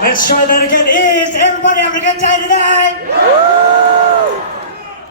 Let's try that again. Is everybody having a good day today?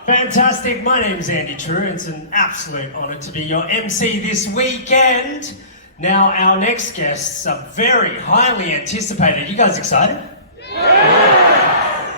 Fantastic. My name's Andy True. It's an absolute honour to be your MC this weekend. Now, our next guests are very highly anticipated. You guys excited?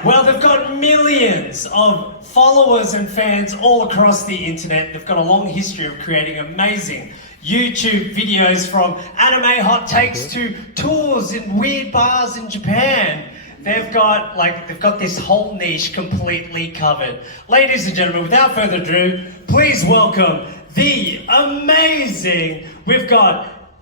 Well, they've got millions of followers and fans all across the internet. They've got a long history of creating amazing YouTube videos, from anime hot takes to tours in weird bars in Japan. They've got this whole niche completely covered. Ladies and gentlemen, without further ado, please welcome the amazing, we've got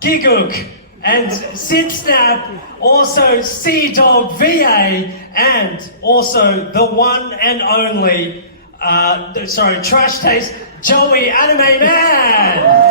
GeeXPlus and Sydsnap, also Sea-Dog VA, and also the one and only, Trash Taste Joey Anime Man!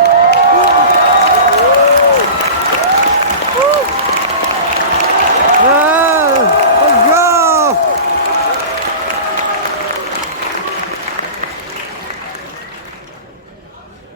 Let's go!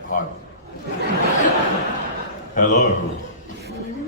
Hi. Hello.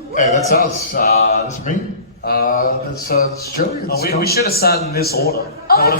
Hey, that's us. That's me. That's Joey. We should have sat in this order. You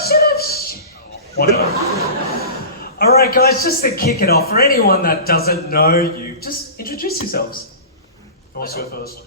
should have. Whatever. All right, guys, just to kick it off, for anyone that doesn't know you, just introduce yourselves. Who wants to go first?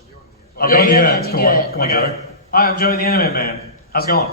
I'm going first. Come on, Come on, go. Hi, I'm Joey the Anime Man. How's it going?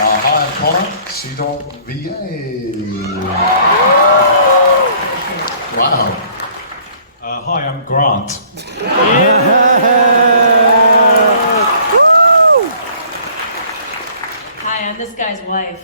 Hi, I'm Connor. Sea-Dog VA. Wow. Hi, I'm Grant. Hi, I'm this guy's wife.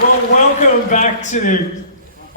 Well, welcome back to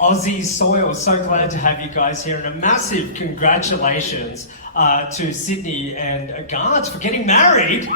Aussie soil. So glad to have you guys here, and a massive congratulations to Sydney and Garth for getting married.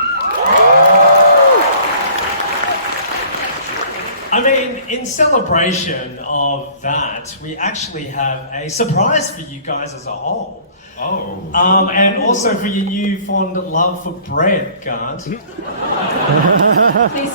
I mean, in celebration of that, we actually have a surprise for you guys as a whole. Oh. And also for your newfound love for bread, Garth. Please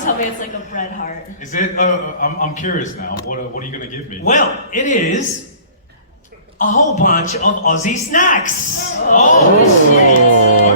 tell me it's like a bread heart. Is it? I'm curious now. What are you going to give me? Well, it is a whole bunch of Aussie snacks. Oh, shit.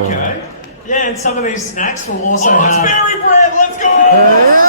Okay. Yeah, and some of these snacks will also It's have... berry bread. Let's go.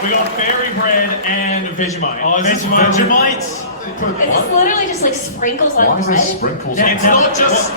We got berry bread and Vegemite. Oh, Vegemite? Is this literally just like sprinkles on Why is there bread? sprinkles Yeah, on It's not just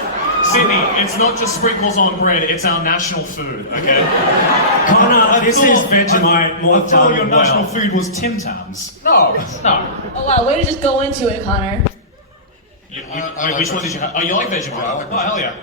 Sydney. It's not just sprinkles on bread. It's our national food. Okay. Connor, this is Vegemite more I thought done your national well. food was Tim Tams. No. Oh wow, way to just go into it, Connor. Wait, which one did you have? Oh, you like Vegemite? Yeah, I like Oh, hell yeah.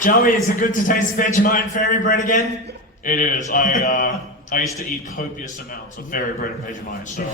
Joey, is it good to taste Vegemite and fairy bread again? It is. I used to eat copious amounts of berry bread and Vegemite, so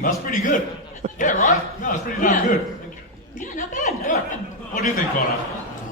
that's pretty good. Yeah, right? No, it's pretty damn good. Yeah, not bad. Yeah. What do you think, Connor?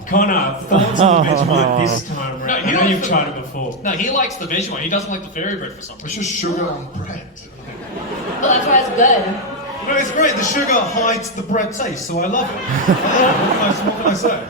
Connor, thoughts on Vegemite this time No, around? you I know don't you've feel- tried it before. No, he likes the Vegemite. He doesn't like the fairy bread for some It's reason. just sugar on bread. Well, that's why it's good. No, it's great. The sugar hides the bread taste, so I love it. What can I say?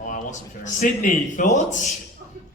Oh, I want some fairy bread. Sydney, thoughts?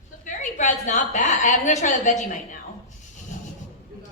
The fairy bread's not bad. I'm gonna try the Vegemite now.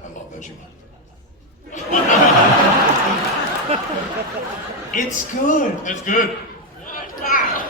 I love Vegemite. It's good. It's good.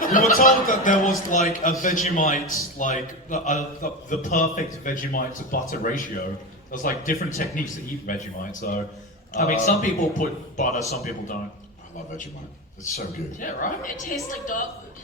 We were told that there was like a Vegemite, like the perfect Vegemite to butter ratio. There's like different techniques to eat Vegemite, so... I mean, some people put butter, some people don't. I love Vegemite. It's so good. Yeah, right? It tastes like dog food.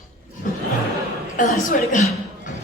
I swear to God.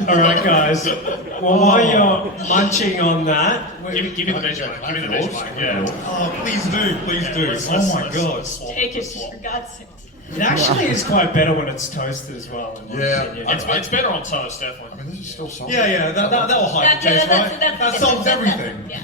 All right, guys. Well, while you're munching on that, Give me the Vegemite. Give me the Vegemite. Yeah. Oh, please do, please do. Oh my god. Take it, for God's sake. it actually is quite better when it's toasted as well. In my Yeah. opinion. It's better on toast, I definitely. mean, this is still salty. Yeah, that'll hide the taste, right? That solves everything. Yeah.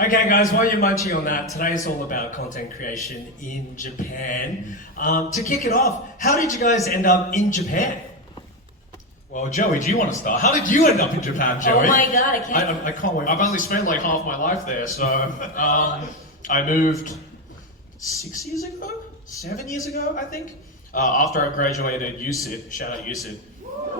Okay, guys, while you're munching on that, today's all about content creation in Japan. To kick it off, how did you guys end up in Japan? Well, Joey, do you want to start? How did you end up in Japan, Joey? Oh my God, I can't. I can't wait. I've only spent like half my life there, so I moved 6 years ago? 7 years ago, I think. After I graduated USyd, shout out USyd.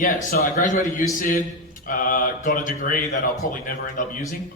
Yeah, so I graduated USyd, got a degree that I'll probably never end up using,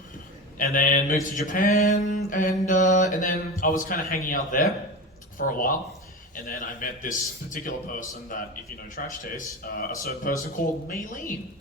and then moved to Japan, and then I was kind of hanging out there for a while, and then I met this particular person that, if you know Trash Taste, a certain person called Maylene.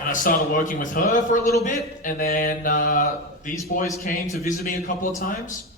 And I started working with her for a little bit, and then these boys came to visit me a couple of times.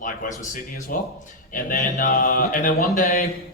Likewise with Sydney as well. And then one day,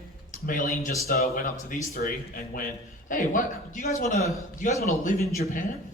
Maylene just went up to these three and went, "Hey, what? Do you guys want to live in Japan?"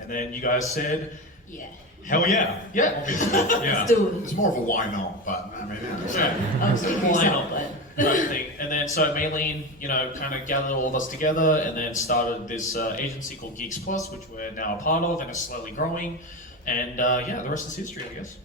And then you guys said, Yeah. Hell yeah. "Yeah, Yeah. Let's do it. It's more of a why not, but I mean, yeah." I was thinking Why yourself, not? but Right thing. And then so Maylene, kind of gathered all of us together and then started this agency called GeeXPlus, which we're now a part of and is slowly growing. And the rest is history, I guess.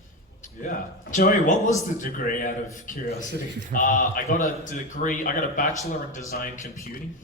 Yeah. Joey, what was the degree out of curiosity? I got a degree, I got a bachelor in design computing.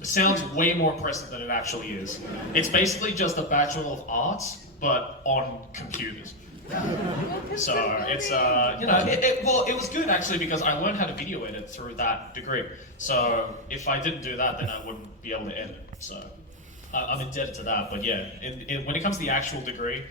It sounds way more impressive than it actually is. It's basically just a Bachelor of Arts, but on computers. So it's it was good actually because I learned how to video edit through that degree. So if I didn't do that, then I wouldn't be able to edit. So I'm indebted to that. But yeah, when it comes to the actual degree,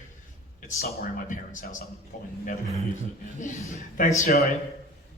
it's somewhere in my parents' house. I'm probably never going to use it. Yeah. Thanks, Joey.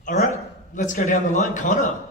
All right, let's go down the line. Connor.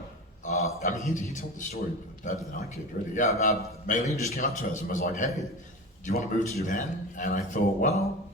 I mean, he told the story better than I could, really. Yeah, Maylene just came up to us and was like, "Hey, do you want to move to Japan?" And I thought, well,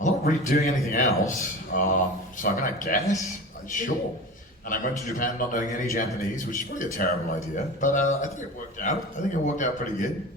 I'm not really doing anything else, so I mean, I guess, sure. And I went to Japan not knowing any Japanese, which is probably a terrible idea, but I think it worked out. I think it worked out pretty good.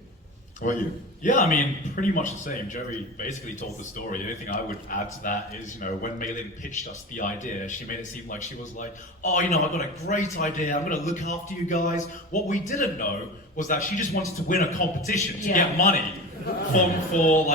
What about you? Yeah, I mean, pretty much the same. Joey basically told the story. The only thing I would add to that is, when Maylin pitched us the idea, she made it seem like she was like, "Oh, I've got a great idea. I'm going to look after you guys." What we didn't know was that she just wanted to win a competition to get money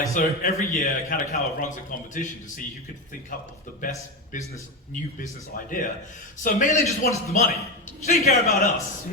so every year Katakawa runs a competition to see who could think up of the best new business idea. So Maylin just wanted the money. She didn't care about us.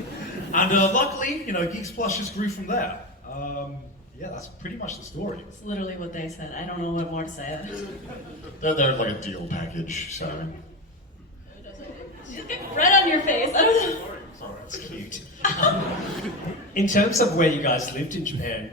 And luckily, GeeXPlus just grew from there. Yeah, that's pretty much the story. it's literally what they said. I don't know what more to say. They're like a deal package, so. Right on your face. I don't know. Oh, that's cute. In terms of where you guys lived in Japan,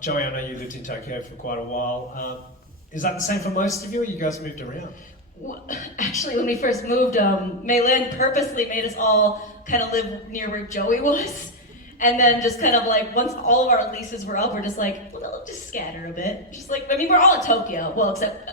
Joey, I know you lived in Tokyo for quite a while. Is that the same for most of you, or you guys moved around? Well, actually, when we first moved, Maylin purposely made us all kind of live near where Joey was. And then just kind of like, once all of our leases were up, we're just like, well, they'll just scatter a bit. Just like, I mean, we're all in Tokyo. Well, except...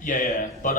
Yeah, but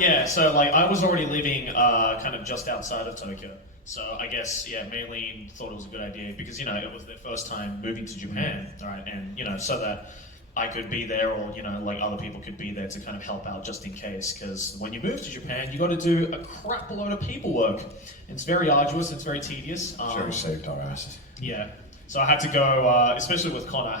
yeah, so like I was already living kind of just outside of Tokyo. So I guess, Maylene thought it was a good idea because, it was their first time moving to Japan, right? And, so that I could be there or, like other people could be there to kind of help out just in case. Because when you move to Japan, you got to do a crap load of paperwork. It's very arduous, it's very tedious. Joey saved our asses. Yeah. So I had to go, especially with Connor, I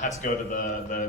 had to go to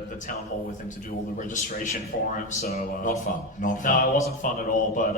the town hall with him to do all the registration for him. So Not fun. no, it wasn't fun at all. But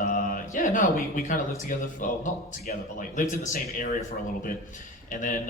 we kind of lived together. Not together, but like lived in the same area for a little bit. And then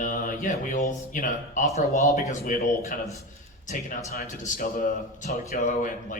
we all, after a while, because we had all kind of taken our time to discover Tokyo and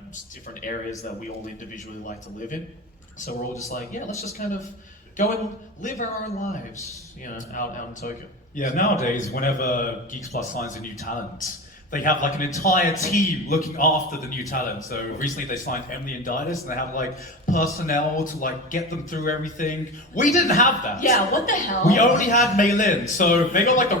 different areas that we all individually like to live in. So we're all just like, let's just kind of go and live our own lives, out in Tokyo. Yeah, nowadays, whenever GeeXPlus signs a new talent, they have like an entire team looking after the new talent. So recently they signed Emily and Didas, and they have like personnel to like get them through everything. We didn't have that. Yeah, what the hell? We only had Maylin, so They got like the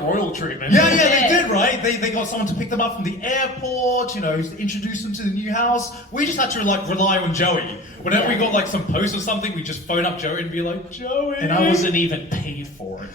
royal treatment. yeah, they did, right? They got someone to pick them up from the airport, to introduce them to the new house. We just had to like rely on Joey. Whenever we got like some post or something, we just phone up Joey and be like, "Joey." And I wasn't even paid for it.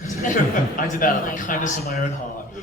I did that out of Oh my the kindness of my own heart.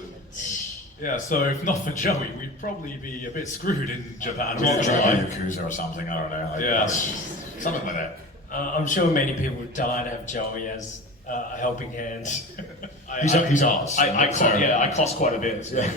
Yeah, so if not for Joey, we'd probably be a bit screwed in Japan. Or Not join gonna lie. Yakuza or something, I don't know. Yeah. Something like that. I'm sure many people would die to have Joey as a helping hand. He's ours. I cost quite a bit. So.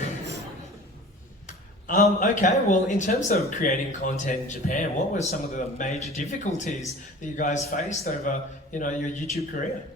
Okay, well, in terms of creating content in Japan, what were some of the major difficulties that you guys faced over, your YouTube career?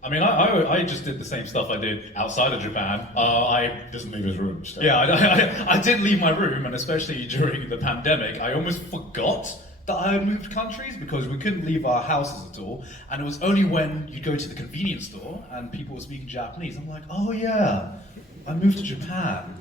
I mean, I just did the same stuff I did outside of Japan. I Doesn't leave his room. Still. Yeah, I did leave my room, and especially during the pandemic, I almost forgot that I moved countries because we couldn't leave our houses at all. And it was only when you go to the convenience store and people were speaking Japanese, I'm like, oh yeah, I moved to Japan.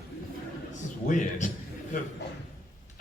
This is weird.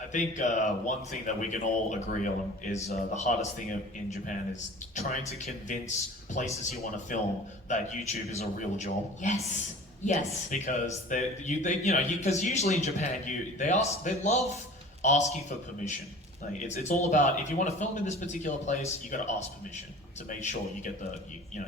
I think one thing that we can all agree on is the hardest thing in Japan is trying to convince places you want to film that YouTube is a real job. Yes. Yes. Because because usually in Japan they love asking for permission. Like it's all about, if you want to film in this particular place, you got to ask permission to make sure you get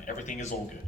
everything is all good.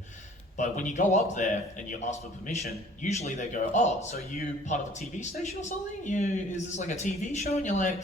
But when you go up there and you ask for permission, usually they go, oh, so you part of a TV station or something? Is this like a TV show? And you're like,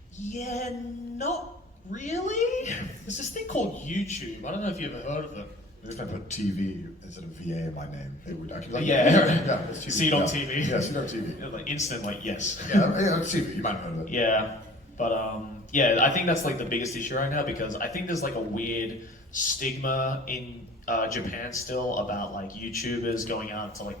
yeah, not really. There's this thing called YouTube. I don't know if you've ever heard of it. If I put TV instead of VA in my name, it would actually like, yeah, it's TV. see it on yeah. TV. Yeah, see it on TV. Like instant, like yes. Yeah, it's TV. You might have heard of it. Yeah, but yeah, I think that's like the biggest issue right now, because I think there's like a weird stigma in Japan still about like YouTubers going out to like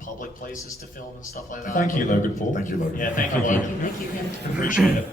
public places to film and stuff like that. Thank you, Logan Paul. Thank you, Logan. Yeah, thank you, Logan. Thank you. Appreciate it.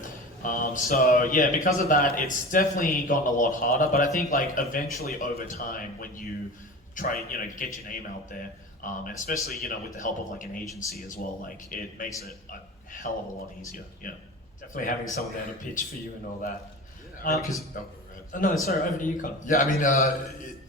So yeah, because of that, it's definitely gotten a lot harder. But I think like eventually over time, when you try get your name out there, and especially with the help of like an agency as well, like it makes it a hell of a lot easier. Yeah. Definitely having someone there to pitch for you and all that. Because No, sorry, over to you, Con. yeah, I mean,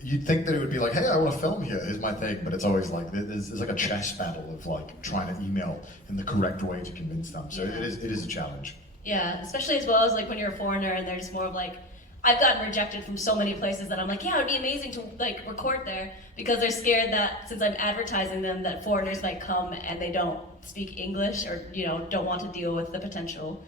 you'd think that it would be like, hey, I want to film here. Here's my thing, but it's always like there's like a chess battle of like trying to email in the correct way to convince them. So Yeah. it is a challenge. Yeah, especially as well as like when you're a foreigner and they're just more of like, I've gotten rejected from so many places that I'm like, yeah, it would be amazing to like record there, because they're scared that since I'm advertising them that foreigners might come and they don't speak English or don't want to deal with the potential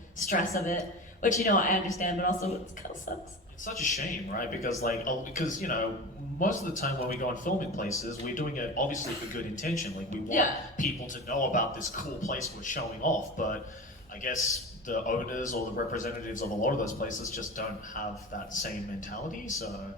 stress of it, which I understand, but also it kind of sucks. It's such a shame, right? Because most of the time when we go and film in places, we're doing it obviously for good intention. Like we want people to know about this cool place we're showing off, but I guess the owners or the representatives of a lot of those places just don't have that same mentality. So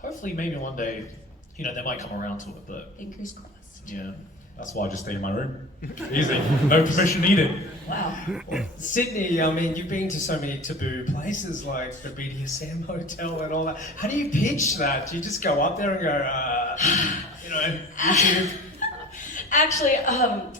hopefully maybe one day, they might come around to it, but Fingers crossed. yeah. That's why I just stay in my room. Easy. No permission needed. Wow. Sydney, I mean, you've been to so many taboo places like the BDSM hotel and all that. How do you pitch that? Do you just go up there and go, YouTube? Actually,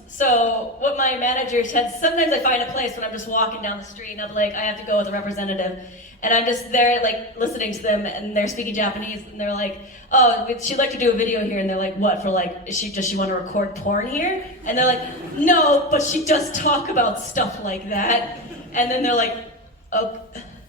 so what my manager said, sometimes I find a place when I'm just walking down the street and I'm like, I have to go with a representative. And I'm just there, like, listening to them, and they're speaking Japanese, and they're like, oh, she'd like to do a video here, and they're like, what, for like, does she want to record porn here? And they're like, no, but she does talk about stuff like that. And then they're like, oh,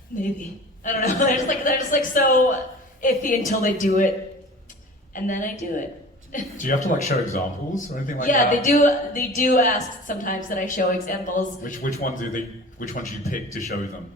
maybe. I don't know, they're just like so iffy until they do it, and then I do it. Do you have to like show examples or anything like that? Yeah, they do ask sometimes that I show examples. Which ones do you pick to show them?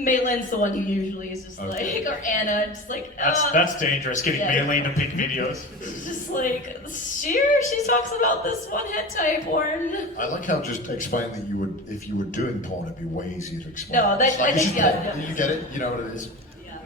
Maylin's the one who usually is just Okay. like, or Anna, just like, That's dangerous, getting Yeah. Maylene to pick videos. just like, she talks about this one hentai porn. I like how just explain that if you were doing porn, it'd be way easier to explain. No, It's I it's think, just yeah, porn. yeah. You get it. You know what it is. Yeah,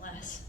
less.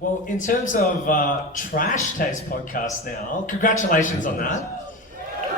Well, in terms of Trash Taste podcast now, congratulations on that.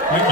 Thank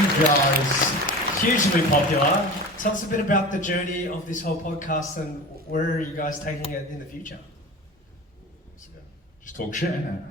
You guys. Hugely popular. Tell us a bit about the journey of this whole podcast and where are you guys taking it in the future? you. Just talk shit, innit?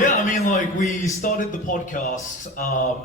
Yeah, I mean, like, we started the podcast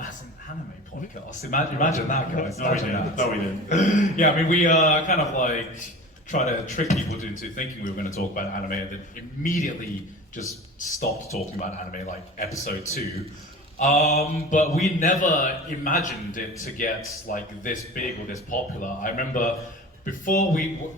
as an anime podcast. Imagine that, guys. Imagine that. No, we didn't. Yeah, I mean, we kind of like try to trick people into thinking we were going to talk about anime and then immediately just stopped talking about anime like episode 2. But we never imagined it to get like this big or this popular. I remember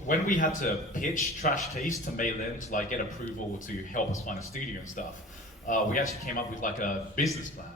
when we had to pitch Trash Taste to Maylin to like get approval to help us find a studio and stuff, we actually came up with like a business plan.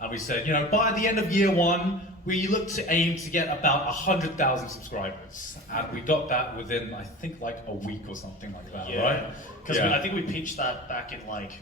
And we said, by the end of year 1, we look to aim to get about 100,000 subscribers. And we got that within, I think, like a week or something like that, right? Because I think we pitched that back in like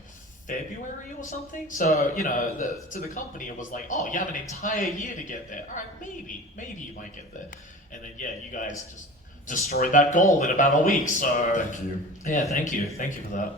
February or something. So, to the company, it was like, oh, you have an entire year to get there. All right, maybe you might get there. And then, yeah, you guys just destroyed that goal in about a week. So Thank you. yeah, thank you for that.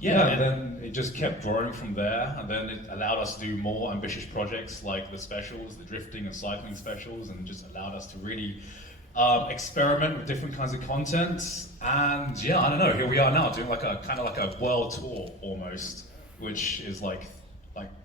And then it just kept growing from there, and then it allowed us to do more ambitious projects like the specials, the drifting and cycling specials, and just allowed us to really experiment with different kinds of content. And yeah, I don't know, here we are now doing like a kind of like a world tour almost, which is like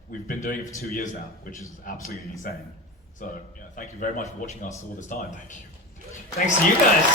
we've been doing it for 2 years now, which is absolutely insane. So yeah, thank you very much for watching us all this time. Thank you. Thanks to you guys.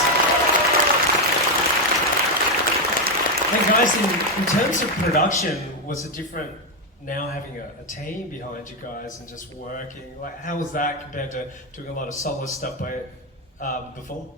Hey guys, in terms of production, was it different now having a team behind you guys and just working? Like, how was that compared to doing a lot of solo stuff before?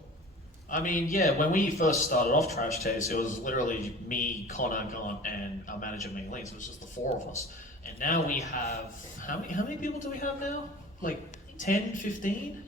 I mean, yeah, when we first started off Trash Taste, it was literally me, Connor, Gaunt, and our manager, Ming-Lin, so it was just the 4 of us. And now we have, how many people do we have now? Like 10, 15?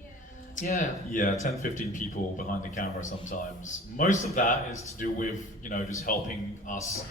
Yeah, 10, 15 people behind the camera sometimes. Most of that is to do with, just helping us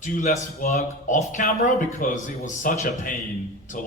do less work off camera, because it was such a pain to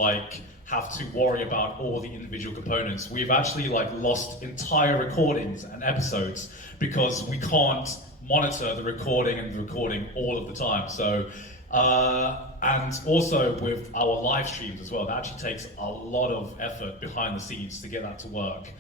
have to worry about all the individual components. We've actually lost entire recordings and episodes because we can't monitor the recording and the recording all of the time. So, and also with our live streams as well, that actually takes a lot of effort behind the scenes to get that to work,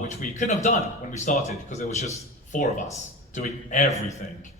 which we couldn't have done when we started because there was just 4 of us doing everything.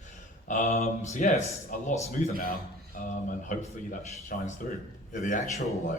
So yeah, it's a lot smoother now, and hopefully that shines through. Yeah, the actual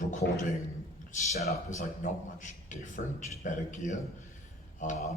recording setup is not much different, just better gear.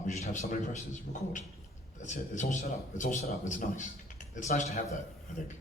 We just have somebody presses record. That's it. It's all set up. It's nice. It's nice to have that, I think.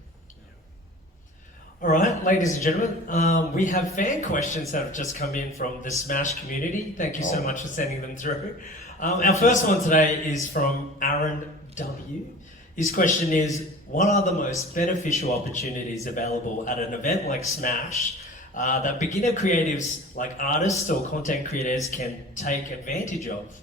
All right, ladies and gentlemen, we have fan questions that have just come in from the Smash community. Thank you so much for sending them through. Our first one today is from Aaron W. His question is, what are the most beneficial opportunities available at an event like Smash that beginner creatives like artists or content creators can take advantage of?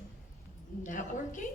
Networking?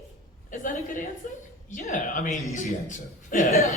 Is that a good answer? Yeah, I mean... Easy answer. Yeah.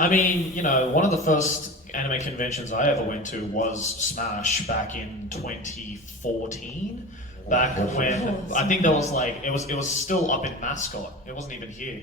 I mean, one of the first anime conventions I ever went to was Smash back in 2014. Back when, I think there was it was still up in Mascot. It wasn't even here.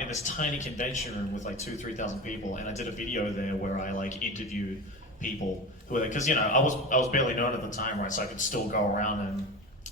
In this tiny convention room with 2,000-3,000 people, and I did a video there where I interviewed people who were there, because I was barely known at the time, right? So I could still go around and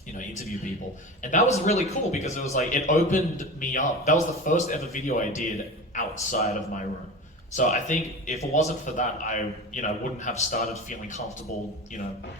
interview people, and that was really cool because it was it opened me up. That was the first ever video I did outside of my room. So I think if it wasn't for that, I wouldn't have started feeling comfortable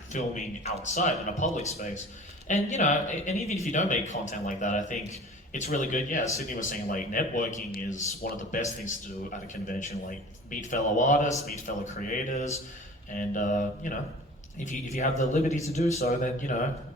filming outside in a public space. And and even if you don't make content like that, I think it's really good. Yeah, Sydney was saying networking is one of the best things to do at a convention. Meet fellow artists, meet fellow creators, and if you have the liberty to do so, then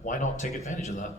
why not take advantage of that?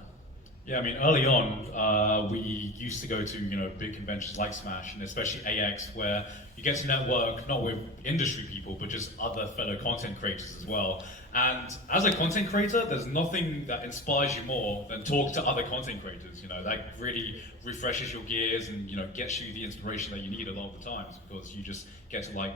Yeah, I mean, early on, we used to go to big conventions like Smash, and especially AX, where you get to network not with industry people, but just other fellow content creators as well. And as a content creator, there's nothing that inspires you more than talk to other content creators. That really refreshes your gears and gets you the inspiration that you need a lot of the times, because you just get to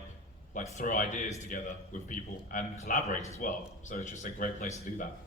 throw ideas together with people and collaborate as well. So it's just a great place to do that.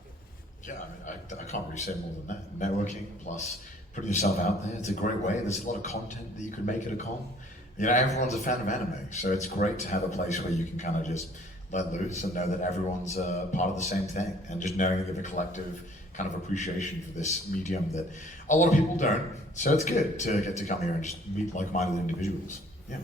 Yeah, I mean, I can't really say more than that. Networking plus putting yourself out there, it's a great way. There's a lot of content that you could make at a con. Everyone's a fan of anime, so it's great to have a place where you can kind of just let loose and know that everyone's part of the same thing, and just knowing that you have a collective kind of appreciation for this medium that a lot of people don't. So it's good to get to come here and just meet like-minded individuals. Yeah.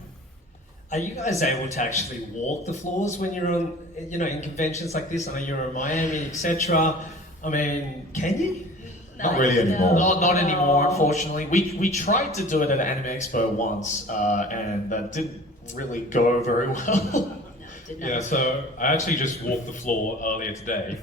Are you guys able to actually walk the floors when you're on, in conventions like this? I know you're in Miami, etc. I mean, can you? Not really anymore. Not anymore, unfortunately. We tried to do it at Anime Expo once, and that didn't really go very well. Yeah, so I actually just walked the floor earlier today,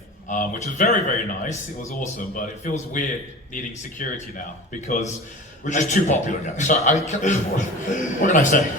which was very, very nice. It was awesome, but it feels weird needing security now because we're just too popular, guys. Sorry, what can I say?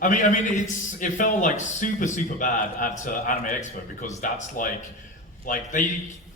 I mean, it felt super, super bad at Anime Expo, because that's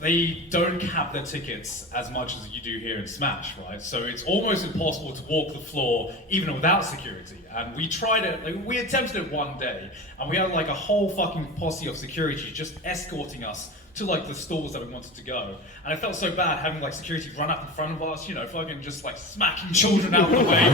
they don't cap their tickets as much as you do here in Smash, right? So it's almost impossible to walk the floor even without security. And we tried it, we attempted it one day, and we had a whole fucking posse of security just escorting us to like the stores that we wanted to go. And I felt so bad having like security run up in front of us, fucking just like smacking children out of the way.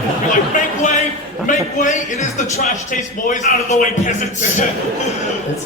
Like, make way, it is the trash taste boys, out of the way peasants.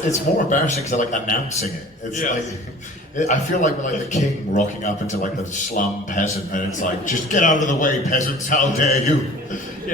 It's more embarrassing because they're like announcing it. It's like, I feel like we're like the king rocking up into like the slum peasant, and it's like, just get out of the way, peasants, how dare you?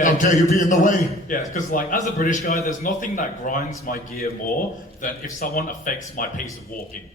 How dare you be in the way? Yeah, because like as a British guy, there's nothing that grinds my gear more than if someone affects my pace of walking,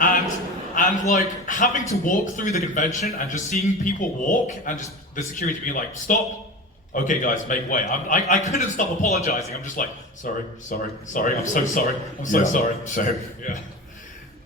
And like having to walk through the convention and just seeing people walk and just the security being like, stop. Okay, guys, make way. I couldn't stop apologizing. I'm just like, sorry. I'm so sorry. I'm so sorry. So Yeah.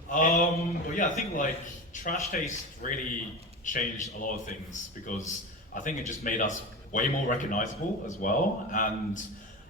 But yeah, I think like trash taste really changed a lot of things because I think it just made us way more recognizable as well, and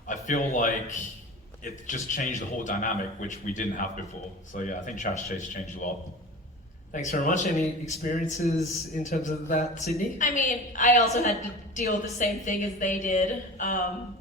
I feel like it just changed the whole dynamic, which we didn't have before. So yeah, I think trash taste changed a lot. Thanks very much. Any experiences in terms of that, Sydney? I mean, I also had to deal with the same thing as they did,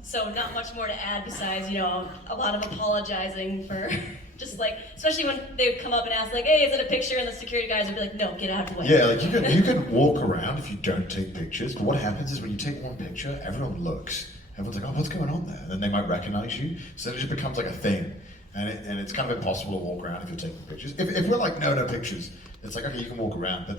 so not much more to add besides, a lot of apologizing for just like, especially when they would come up and ask like, hey, is it a picture? And the security guys would be like, no, get out of the way. yeah, like you can walk around if you don't take pictures, but what happens is when you take one picture, everyone looks. Everyone's like, oh, what's going on there? And then they might recognize you, so then it just becomes like a thing. And it's kind of impossible to walk around if you're taking pictures. If we're like, no pictures, it's like, okay, you can walk around, but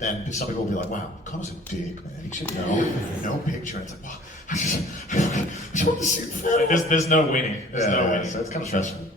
then some people will be like, wow, Connor's a dick, man. He should know. No picture. And it's like, wow, I just want to see the photo. There's no winning. There's no winning. So it's kind of stressful.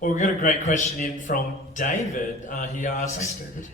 Well, we've got a great question in from David. He asks, Thanks, David.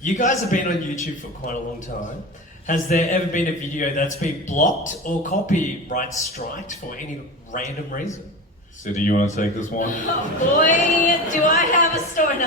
you guys have been on YouTube for quite a long time. Has there ever been a video that's been blocked or copyright striked for any random reason? Sid, you want to take this one? Oh boy, do I have a story?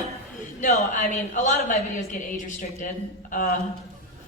No, I mean, a lot of my videos get age restricted,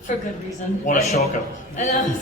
for good reason. What a shocker. And,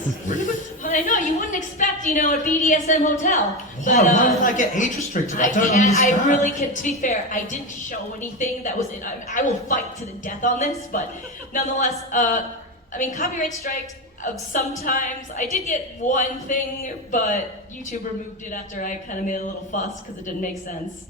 I know, you wouldn't expect, a BDSM hotel. Why did I get age restricted? I don't can't, understand. I really can, to be fair, I didn't show anything that was in, I will fight to the death on this, but nonetheless, copyright strike, sometimes, I did get one thing, but YouTube removed it after I kind of made a little fuss because it didn't make sense.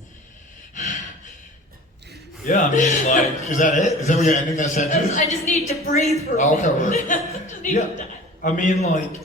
Yeah, I mean, like... Is that it? Is that what you're ending that sentence? I just need to breathe for a Okay, minute. well, Just need to die. I mean, like,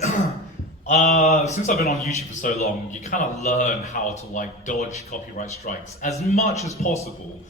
since I've been on YouTube for so long, you kind of learn how to, like, dodge copyright strikes as much as possible.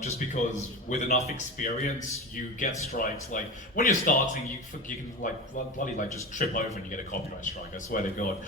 Just because with enough experience, you get strikes. Like, when you're starting, you can, like, bloody, like, just trip over and you get a copyright strike, I swear to God.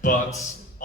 But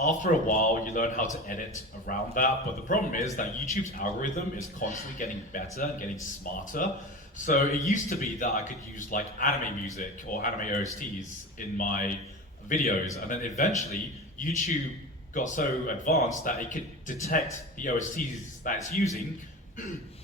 after a while, you learn how to edit around that. But the problem is that YouTube's algorithm is constantly getting better and getting smarter. So it used to be that I could use like anime music or anime OSTs in my videos, and then eventually YouTube got so advanced that it could detect the OSTs that it's using,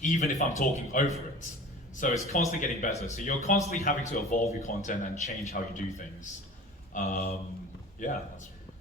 even if I'm talking over it. So it's constantly getting better. So you're constantly having to evolve your content and change how you do things.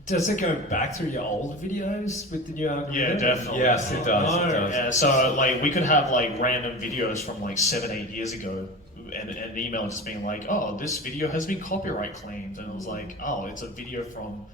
Does it go back through your old videos with the new algorithm? Yeah, definitely. Yes, it does. Oh, It does. Yeah, so like we could have like random videos from like 7-8 years ago and an email just being like, oh, this video has been copyright claimed, and it was like, oh, it's a video from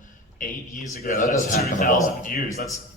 8 years ago. Yeah, that that's does happen a lot. 2,000 views. That's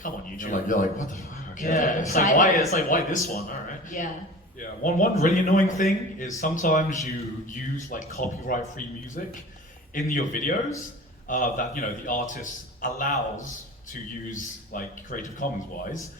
come on, YouTube. You're like, what the fuck? Okay. Yeah, it's like why this one? All right. Yeah. Yeah, one really annoying thing is sometimes you use like copyright-free music in your videos that the artist allows to use like Creative Commons wise,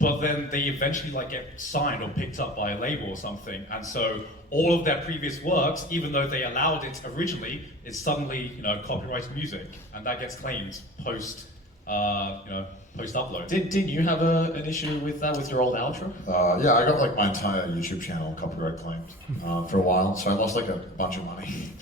but then they eventually like get signed or picked up by a label or something, and so all of their previous works, even though they allowed it originally, is suddenly copyrighted music, and that gets claimed post upload. Didn't you have an issue with that with your old outro? Yeah, I got like my entire YouTube channel copyright claimed for a while, so I lost like a bunch of money.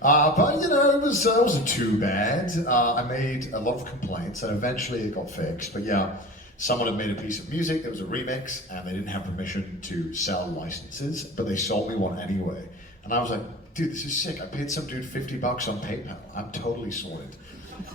But it wasn't too bad. I made a lot of complaints, and eventually it got fixed. But yeah, someone had made a piece of music that was a remix, and they didn't have permission to sell licenses, but they sold me one anyway. And I was like, dude, this is sick. I paid some dude $50 on PayPal. I'm totally sorted.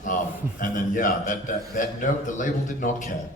And then yeah, the label did not care.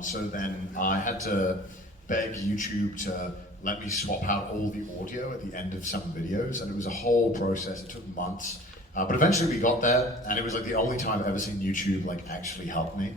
So then I had to beg YouTube to let me swap out all the audio at the end of some videos, and it was a whole process. It took months, but eventually we got there, and it was like the only time I've ever seen YouTube like actually help me.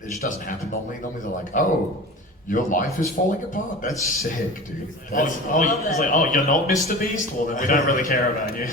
It just doesn't happen normally. Normally they're like, oh, your life is falling apart. That's sick, dude. That's, love it's that. like, oh, you're not Mr. Beast? Well, then we don't really care about you.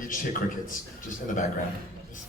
you just hear crickets just in the background.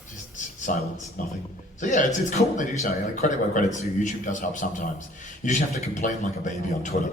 Just silence, nothing. So yeah, it's cool when they do something. Like, credit where credit's due. YouTube does help sometimes. You just have to complain like a baby on Twitter.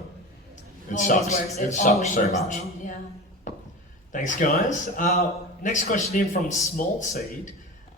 It Always sucks. works. It sucks always so works, much. though. Yeah. Thanks, guys. Next question in from Small Seed,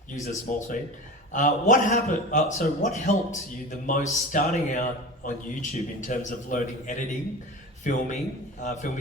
user Small Seed. What happened? So, what helped you the most starting out on YouTube in terms of learning editing, filming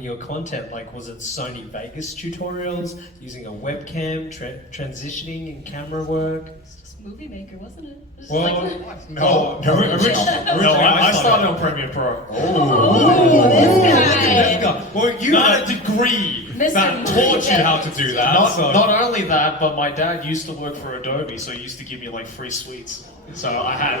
your content? Like, was it Sony Vegas tutorials, using a webcam, transitioning in camera work? It's just movie maker, wasn't it? It was Well, like, No, No, I started on Premiere Pro. oh, this guy. Well, you had a degree Mr. that taught you how to do that. Not only that, but my dad used to work for Adobe, so he used to give me like free suites. So I had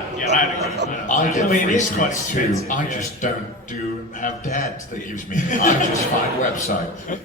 a good. I get mean, it free is quite sweets too. expensive, I yeah. just don't have dad that gives me. I just find website.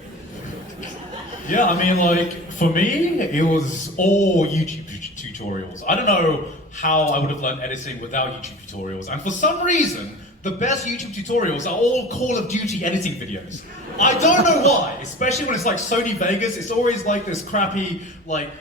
Yeah, I mean, like, for me, it was all YouTube tutorials. I don't know how I would have learned editing without YouTube tutorials. And for some reason, the best YouTube tutorials are all Call of Duty editing videos. I don't know why, especially when it's like Sony Vegas, it's always like this crappy, like,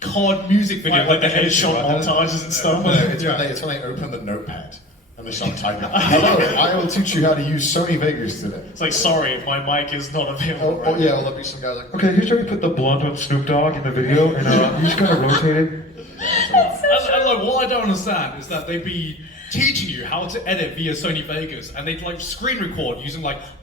COD music video, like the headshot montages and stuff. It's when they open the notepad and they start typing. Hello, I will teach you how to use Sony Vegas today. It's like, sorry, my mic is not available. Oh yeah, there'll be some guys like, Okay, here's where we put the blunt on Snoop Dogg in the video, and you just kind of rotate it. And like, what I don't understand is that they'd be teaching you how to edit via Sony Vegas, and they'd like screen record using like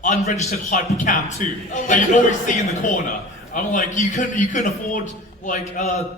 unregistered hypercam 2 that you'd always see in the corner. I'm like, you couldn't afford like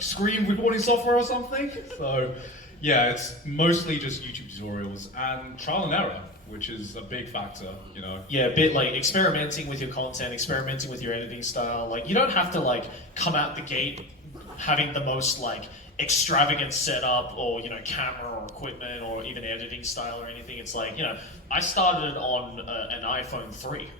screen recording software or something. So yeah, it's mostly just YouTube tutorials and trial and error, which is a big factor, you know. Yeah, a bit like experimenting with your content, experimenting with your editing style. Like, you don't have to like come out the gate having the most like extravagant setup or, you know, camera or equipment or even editing style or anything. It's like, you know, I started on an iPhone 3,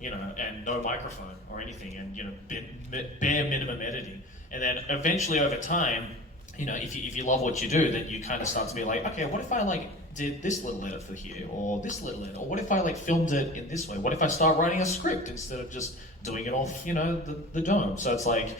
you know, and no microphone or anything, and, you know, bare minimum editing. And then eventually over time, you know, if you love what you do, then you kind of start to be like, okay, what if I like did this little edit for here, or this little edit, or what if I like filmed it in this way? What if I start writing a script instead of just doing it off, you know, the dome? So it's like,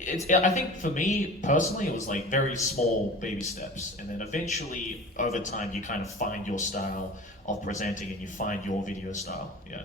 I think for me personally, it was like very small baby steps, and then eventually over time you kind of find your style of presenting and you find your video style. Yeah.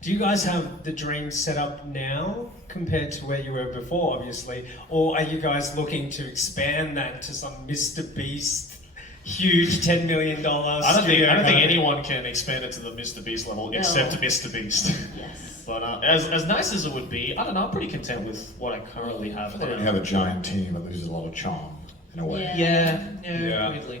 Do you guys have the dream set up now compared to where you were before, obviously? Or are you guys looking to expand that to some Mr. Beast, huge $10 million I don't think anyone can expand it to the Mr. Beast level except Mr. Beast. Yes. But as nice as it would be, I don't know, I'm pretty content with what I currently have. they don't have a giant team and loses a lot of charm in a way. Yeah. Weirdly.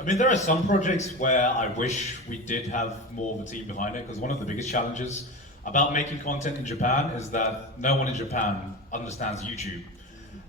I mean, there are some projects where I wish we did have more of a team behind it, because one of the biggest challenges about making content in Japan is that no one in Japan understands YouTube.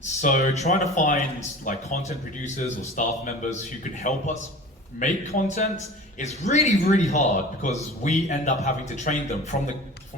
So trying to find like content producers or staff members who can help us make content is really, really hard, because we end up having to train them from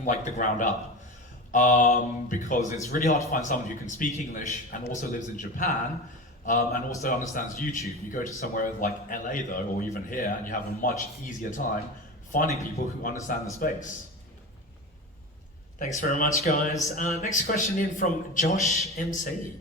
like the ground up. Because it's really hard to find someone who can speak English and also lives in Japan and also understands YouTube. You go to somewhere like LA though, or even here, and you have a much easier time finding people who understand the space. Thanks very much, guys. Next question in from Josh MC.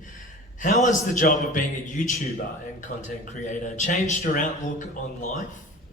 How has the job of being a YouTuber and content creator changed your outlook on life,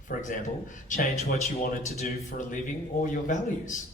for example? Changed what you wanted to do for a living or your values?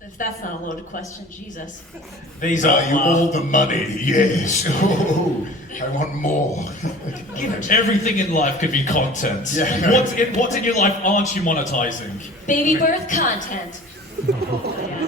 If that's not a loaded question, Jesus. These are You all the money, yes. Oh, I want more. Everything in life could be content. Yeah. What's in your life aren't you monetizing? Baby birth content. Yeah,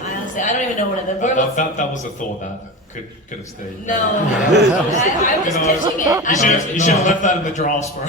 I honestly, I don't even know what it is. That was a thought that could have stayed. No, I was pitching it. You should have left that in the drafts, bro.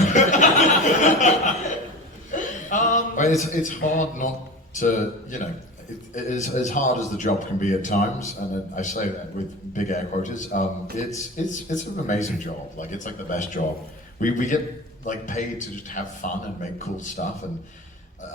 It's hard not to, you know, it is as hard as the job can be at times, and I say that with big air quotes. It's an amazing job. Like, it's like the best job. We get like paid to just have fun and make cool stuff, and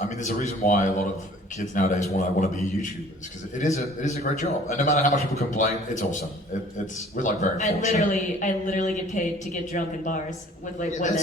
I mean, there's a reason why a lot of kids nowadays want to be YouTubers, because it is a great job, and no matter how much people complain, it's awesome. We're like very fortunate. I literally get paid to get drunk in bars with like Yeah, women.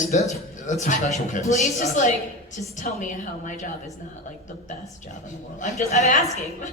that's a special case. Please just tell me how my job is not like the best job in the world. I'm asking.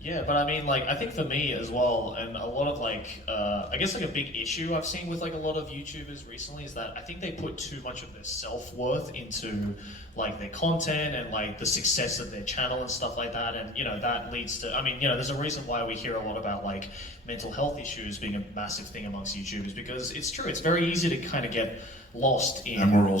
Yeah, but I mean, like, I think for me as well, and a lot of like, I guess like a big issue I've seen with like a lot of YouTubers recently is that I think they put too much of their self-worth into like their content and like the success of their channel and stuff like that, and you know that leads to, I mean, you know, there's a reason why we hear a lot about like mental health issues being a massive thing amongst YouTubers, because it's true, it's very easy to kind of get lost in. And we're all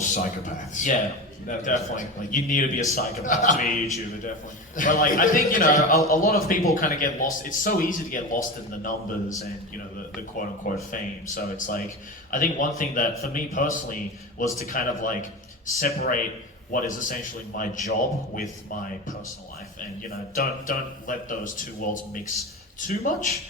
psychopaths. Yeah, no, definitely. Like, you need to be a psychopath to be a YouTuber, definitely. But like, I think, you know, a lot of people kind of get lost. It's so easy to get lost in the numbers and, you know, the quote unquote fame. So it's like, I think one thing that for me personally was to kind of like separate what is essentially my job with my personal life, and you know, don't let those two worlds mix too much.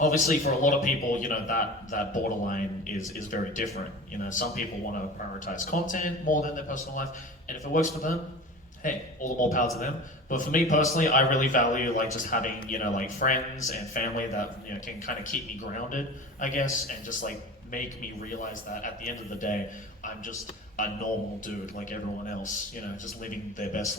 Obviously, for a lot of people, you know, that borderline is very different. You know, some people want to prioritize content more than their personal life, and if it works for them, hey, all the more power to them. But for me personally, I really value like just having, you know, like friends and family that, you know, can kind of keep me grounded, I guess, and just like make me realize that at the end of the day, I'm just a normal dude like everyone else, you know, just living their best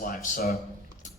life. So,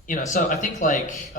you know, so I think like,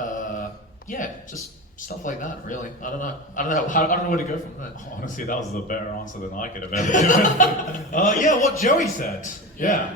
yeah, just stuff like that, really. I don't know where to go from there. Honestly, that was a better answer than I could have ever given. Yeah, what Joey said. Yeah.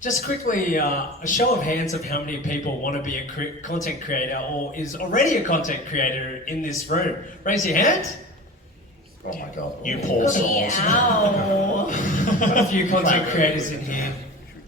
Just quickly, a show of hands of how many people want to be a content creator or is already a content creator in this room. Raise your hand. Oh my god. You poor souls. Ow. Got a few content creators in here.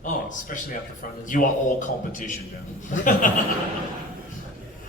Oh, especially up the front as well. You are all competition now.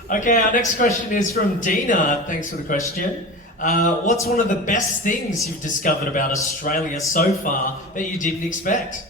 Okay, our next question is from Dina. Thanks for the question. What's one of the best things you've discovered about Australia so far that you didn't expect?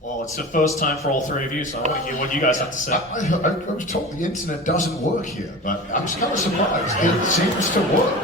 Well, it's the first time for all three of you, so I want to hear what you guys have to say. I was told the internet doesn't work here, but I'm just kind of surprised. It seems to work.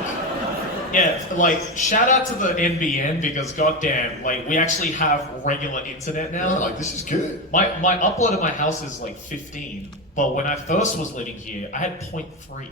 Yeah, like, shout out to the NBN, because goddamn, like, we actually have regular internet now. Yeah, like, this is good. My upload at my house is like 15, but when I first was living here, I had 0.3.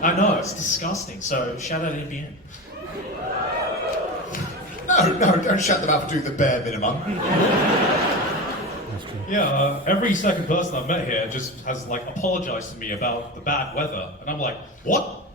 I know, it's disgusting, so shout out NBN. No, don't shut them up and do the bare minimum. Yeah, every second person I've met here just has like apologized to me about the bad weather, and I'm like, what?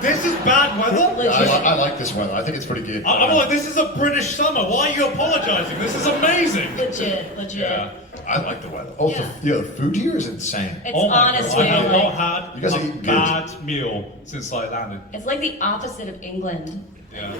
This is bad weather? I like this weather. I think it's pretty good. I'm like, this is a British summer. Why are you apologizing? This is amazing. Legit. Yeah. I like the weather. Also, the food here is insane. It's Oh my honestly God, I have like, not had You guys are a eating good. bad meal since I landed. it's like the opposite of England. Yeah.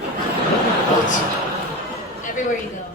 Everywhere you go.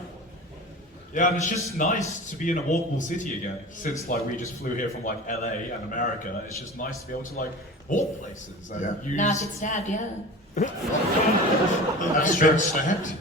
Yeah, and it's just nice to be in a walkable city again. Since like we just flew here from like LA and America, it's just nice to be able to like walk places and use. Not get stabbed, yeah. That's straight snapped.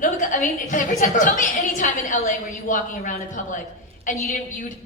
No, because I mean, every time. Tell me any time in LA where you're walking around in public and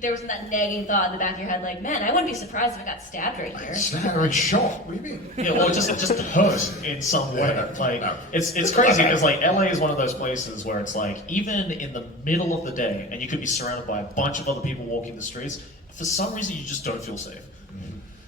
there wasn't that nagging thought in the back of your head, like, man, I wouldn't be surprised if I got stabbed right here. Snap or shot. What do you mean? Yeah, well, it just hurt in some way. Yeah. Like, it's crazy, because like LA is one of those places where it's like, even in the middle of the day, and you could be surrounded by a bunch of other people walking the streets, for some reason you just don't feel safe.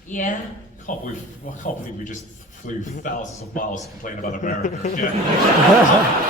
Yeah. I can't believe we just flew thousands of miles to complain about America. Yeah.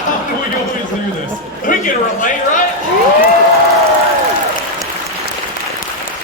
How do we always do this? We can relate, right?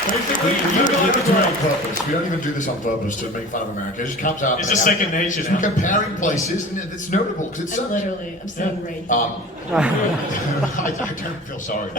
Basically, We you don't guys even are do it on great. purpose. We don't even do this on purpose to make fun of America. It just comes out. It's just second nature Just now. comparing places, and it's notable because it's such. I'm saying right. I don't feel sorry.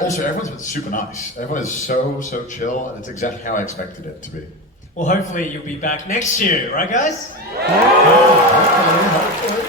Also, everyone's been super nice. Everyone is so chill, and it's exactly how I expected it to be. Well, hopefully you'll be back next year, right guys? Hopefully.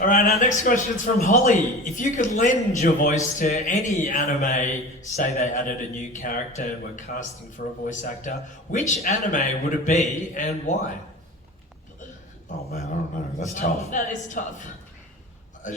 All right, our next question is from Holly. If you could lend your voice to any anime, say they added a new character and were casting for a voice actor, which anime would it be and why? Oh man, I don't know. That's tough. That is tough. I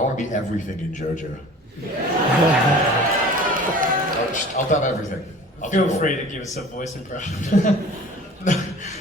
want to be everything in JoJo. I'll dub everything. Feel free to give us a voice impression.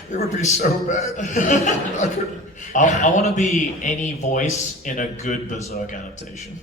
It would be so bad. I couldn't. I want to be any voice in a good Berserk adaptation.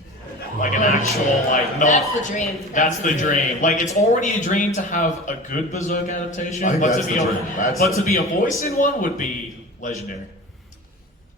Like an actual, like, not... That's the dream. That's the dream. Like, it's already a dream to have a good Berserk adaptation, I think but that's to be the a dream. That's but the- to be a voice in one would be legendary.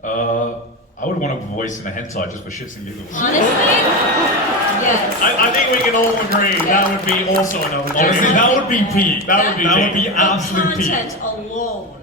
I would want a voice in a hentai just for shits and giggles. Honestly, yes. I think we can all agree that would be also another dream. Honestly, that would be peak. That would be peak. absolute peak. Content alone.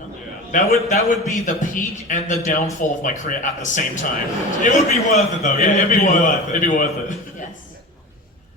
That would be the peak and the downfall of my career at the same time. It would be worth it though. Yeah, it'd be worth it. it. It'd be worth it. Yes.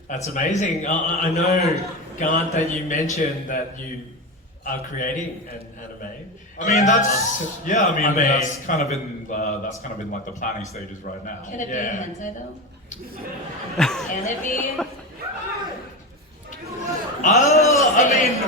That's amazing. I know, Gant, that you mentioned that you are creating an anime. I mean, that's yeah. I mean, I mean- that's kind of in like the planning stages right now. Can it Yeah. be a hentai though? Can it be? I mean,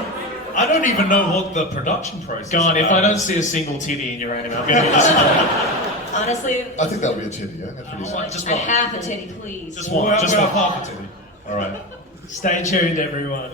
I don't even know what the production process. God, is if I about. don't see a single titty in your anime, I'm gonna be disappointed. Honestly, I think that'll be a titty. I think that's pretty Like, easy. just a one. half a titty, please. Just We'll one. have, Just we'll one. have half a titty. All right. Stay tuned, everyone.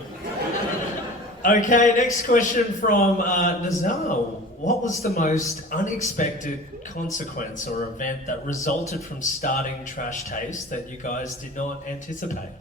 Okay, next question from Nazal. What was the most unexpected consequence or event that resulted from starting Trash Taste that you guys did not anticipate?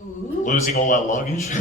Ooh. Losing all our luggage.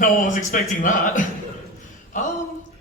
No one was expecting that.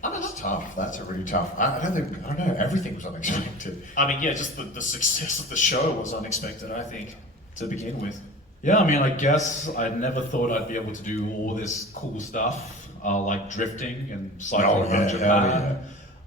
That's tough. That's a really tough. I don't know. Everything was unexpected. I mean, yeah, just the success of the show was unexpected, I think, to begin with. Yeah, I mean, I guess I never thought I'd be able to do all this cool stuff, like drifting and cycling around Japan.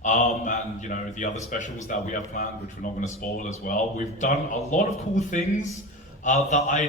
And you know, the other specials that we have planned, which we're not going to spoil as well. We've done a lot of cool things that I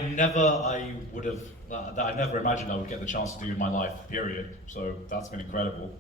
never imagined I would get the chance to do in my life. Period. So that's been incredible.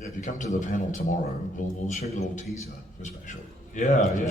Yeah, if you come to the panel tomorrow, we'll show you a little teaser for a special. Yeah. And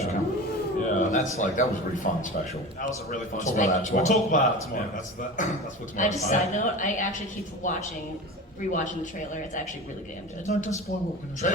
that was a really fun special. That was a really fun Talk special. about that We'll tomorrow. talk about it tomorrow. That's what tomorrow. Just side note, I actually keep rewatching the trailer. It's actually really damn good. Don't spoil what we're going to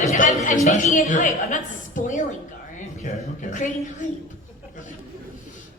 I'm making it hype. I'm not spoiling, Garn. Okay. I'm creating hype.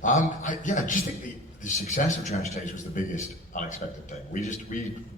I just think the success of Trash Taste was the biggest unexpected thing. We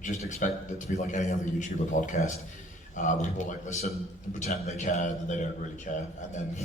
just expected it to be like any other YouTuber podcast. People like listen and pretend they care, and then they don't really care. And then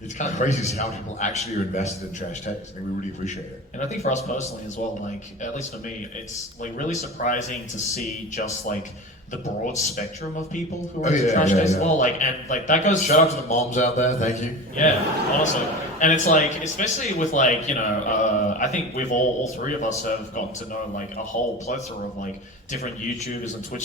it's kind of crazy to see how many people actually are invested in Trash Taste. I think we really appreciate it. And I think for us personally as well, like, at least for me, it's like really surprising to see just like the broad spectrum of people who are into Trash Taste as well. Like, and like that goes. Shout out to the moms out there. Thank you. Yeah, honestly. And it's like, especially with like, you know, I think we've all three of us have gotten to know like a whole plethora of like different YouTubers and Twitch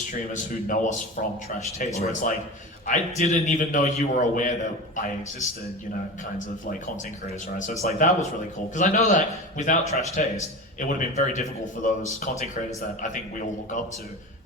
streamers who know us from Trash Taste, where it's like, I didn't even know you were aware that I existed, you know, kinds of like content creators, right? So it's like, that was really cool. Because I know that without Trash Taste, it would have been very difficult for those content creators that I think we all look up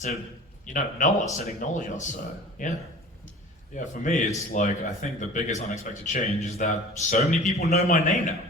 to, you know us and acknowledge us. So, yeah. Yeah, for me, it's like, I think the biggest unexpected change is that so many people know my name now.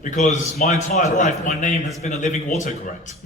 Because my entire life, my name has been a living autocorrect.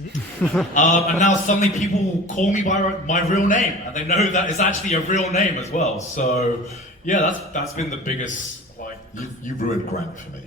And now suddenly people call me by my real name, and they know that it's actually a real name as well. So, yeah, that's been the biggest, like... You ruined Grant for me.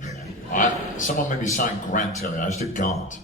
Someone made me sign Grant earlier. I just did Gant.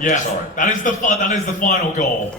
Yeah, Sorry. that is the final goal.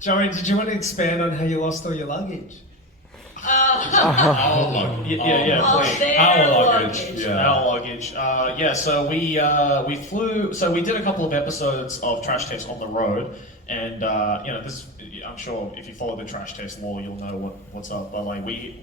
Joey, did you want to expand on how you lost all your luggage? Our luggage. Yeah, Oh, please. their Our luggage. luggage. Yeah. Our luggage. So we flew. So we did a couple of episodes of Trash Taste on the road, and you know, this. I'm sure if you follow the Trash Taste lore, you'll know what's up. But like we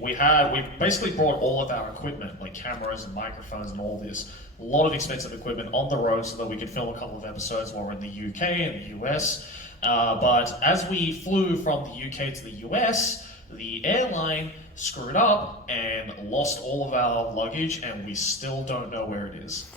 basically brought all of our equipment, like cameras and microphones and all this, a lot of expensive equipment on the road so that we could film a couple of episodes while we're in the UK and the US. But as we flew from the UK to the US, the airline screwed up and lost all of our luggage, and we still don't know where it is.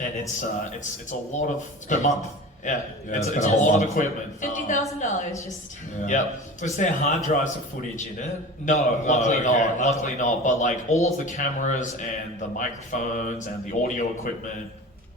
And it's a lot of. It's been a month. Yeah, Yeah, it's it's a been a lot of month. equipment. $50,000 just. Yep. Was there hard drives of footage in it? No, luckily okay, not. Luckily not. But like all of the cameras and the microphones and the audio equipment,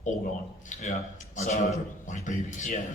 all gone. Yeah. My So- children, my babies. Yeah.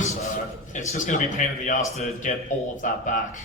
So it's just going to be a pain in the ass to get all of that back.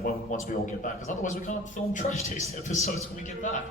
Once we all get back, because otherwise we can't film Trash Taste episodes when we get back.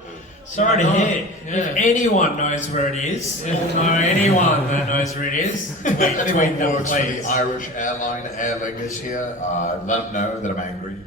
Sorry to hear. Yeah. If anyone knows where it is, or know anyone that knows where it is, tweet Anyone them, works for the please. Irish airline Aer Lingus here, let them know that I'm angry.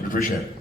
We appreciate it.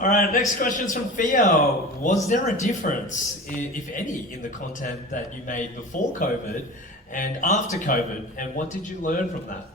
All right, next question is from Theo. Was there a difference, if any, in the content that you made before COVID and after COVID, and what did you learn from that?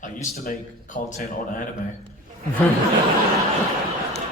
I used to make content on anime.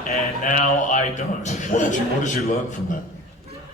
And now I don't. What did you learn from that?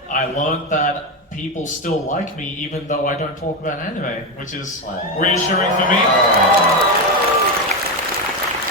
I learned that people still like me even though I don't talk about anime, which is reassuring for me.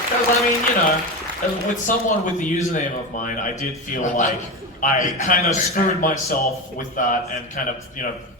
Because, I mean, with someone with the username of mine, I did feel like I kind of screwed myself with that and kind of,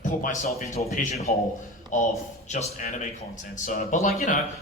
put myself into a pigeonhole of just anime content. So, but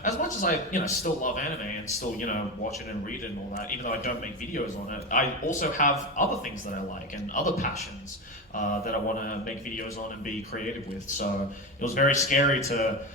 as much as I, still love anime and still, watch it and read it and all that, even though I don't make videos on it, I also have other things that I like and other passions that I want to make videos on and be creative with. So it was very scary to,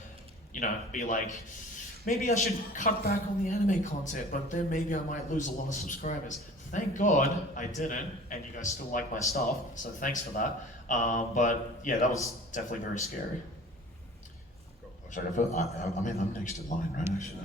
be like, maybe I should cut back on the anime content, but then maybe I might lose a lot of subscribers. Thank God I didn't, and you guys still like my stuff, so thanks for that. But yeah, that was definitely very scary. Sorry, I'm next in line, right? Actually.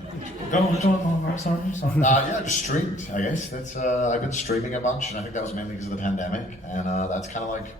Go on, sorry. Yeah, just streamed. I guess that's. I've been streaming a bunch, and I think that was mainly because of the pandemic, and that's kind of like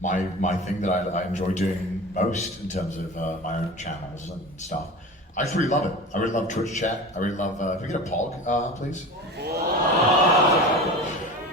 my thing that I enjoy doing most in terms of my own channels and stuff. I just really love it. I really love Twitch chat. I really love. Can we get a pog, please?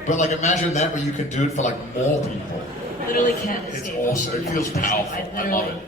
But imagine that, where you can do it for more people. Literally can't It's escape. awesome. It feels powerful. I love it.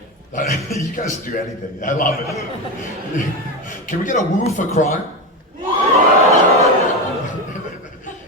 You guys do anything. I love it. Can we get a woo for crime?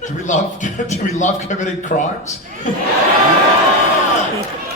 Do we love committing crimes?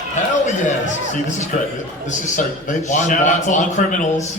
Hell yes. See, this is great. This is so. Shout out to all the criminals.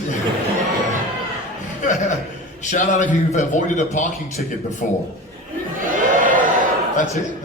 Shout out if you've avoided a parking ticket before. That's it.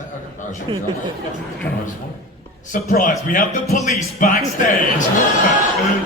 Surprise, we have the police backstage.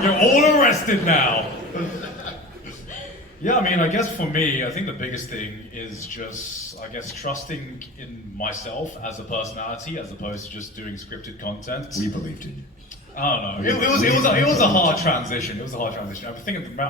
You're all arrested now. Yeah, I mean, I guess for me, I think the biggest thing is just, trusting in myself as a personality as opposed to just doing scripted content. We believed in you. I don't know. It was a hard transition. It was a hard transition. I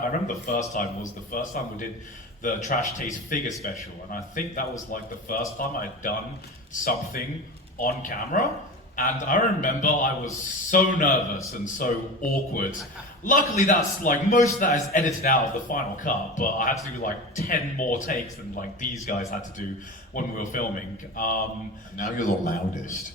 remember the first time we did the Trash Taste figure special, and I think that was the first time I'd done something on camera. And I remember I was so nervous and so awkward. Luckily, that's most of that is edited out of the final cut, but I had to do 10 more takes than these guys had to do when we were filming. Now you're the loudest.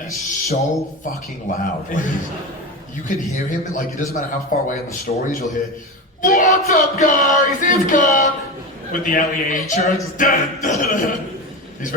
He's so fucking loud. You can hear him. It doesn't matter how far away in the stories, you'll hear, "What's up, guys? It's gone." With the LEA insurance. He's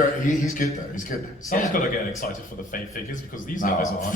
good though. He's good. Someone's got to get excited for the Fate figures because these guys are.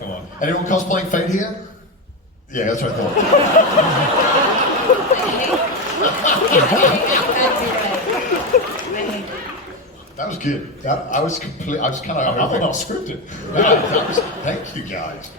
Come on. Anyone cosplaying Fate here? Yeah, that's what I thought. That was good. I was kind of. I thought that was scripted. Thank you guys.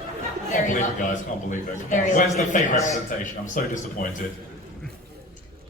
Can't believe it, guys. Can't believe it. Very Where's the lucky. Fate representation? I'm so disappointed.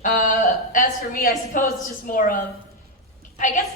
As for me, I suppose it's just more of, I guess,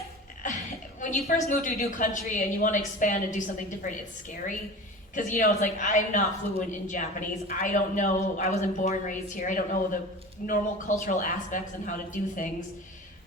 when you first move to a new country and you want to expand and do something different, it's scary. Because, it's I'm not fluent in Japanese. I don't know, I wasn't born, raised here. I don't know the normal cultural aspects and how to do things.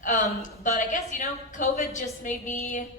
But I guess, COVID just made me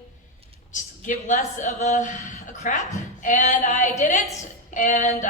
just give less of a crap. And I did it. And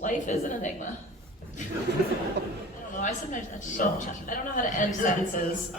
life is an enigma. I don't know, I don't know how to end sentences.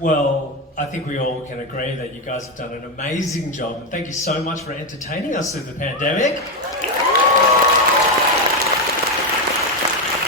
Well, I think we all can agree that you guys have done an amazing job, and thank you so much for entertaining us through the pandemic.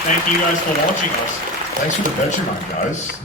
Thank you guys for watching us. Thanks for the Vegemite, guys.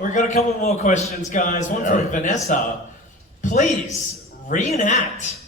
We've got a couple more questions, guys. One from Vanessa. Please reenact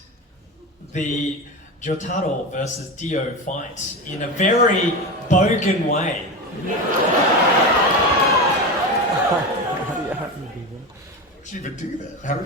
the Jotaro versus Dio fight in a very bogan way. did you even do that? How?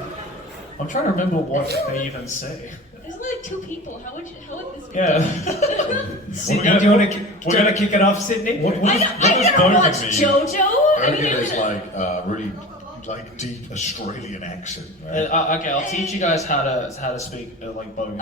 I'm trying to remember what they even say. There's only like 2 people. How would this be? Yeah. Sydney, do you want to kick it off, Sydney? I never watched JoJo. I mean, Bogan is there's like really like deep Australian accent, right? Okay, I'll teach you guys how to speak like Bogan.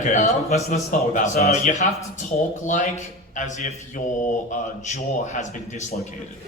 Okay. Let's start with that So first. you have to talk like as if your jaw has been dislocated.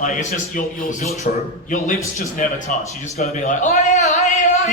Like it's just your true? your lips just never touch. You just got to be like, oh yeah,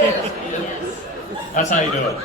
yes. That's how you do it.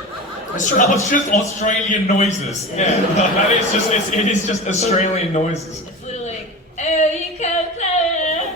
That was just Australian noises. Yeah, that is just it is just Australian noises. It's literally like, oh, you can play.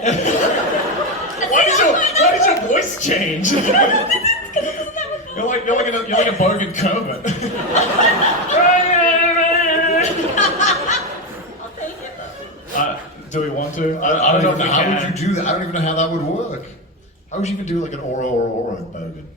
Why did your voice change? You're like a Bogan Kermit. I'll take it. Do we want to? I don't know. How would can. you do that? I don't even know how that would work. How would you even do like an aura Bogan?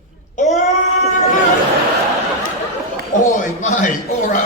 Oi, mate! Ora.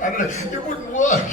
I don't know. It wouldn't work.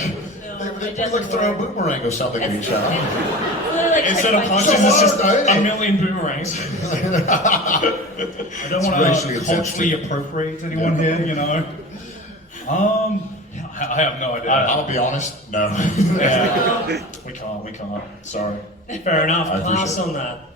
They'd like throw a boomerang or something at each other. Instead of punches, it's just a million boomerangs. I don't want racially to culturally appropriate anyone here, you know. I have no idea. I'll be honest. No. Yeah. We can't. Sorry. Fair enough. I appreciate Pass it. on that.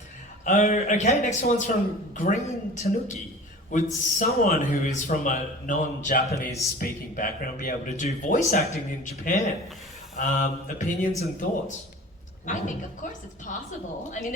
Okay, next one's from Green Tanuki. Would someone who is from a non-Japanese speaking background be able to do voice acting in Japan? Opinions and thoughts? I think, of course, it's possible. I mean,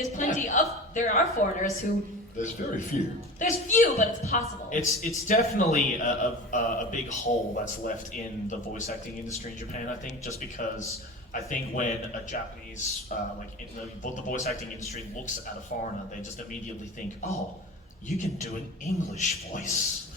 there are foreigners who. There's very few. There's few, but it's possible. It's definitely a big hole that's left in the voice acting industry in Japan. I think just because I think when a Japanese the voice acting industry looks at a foreigner, they just immediately think, oh, you can do an English voice.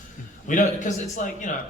We don't, because it's like, you know,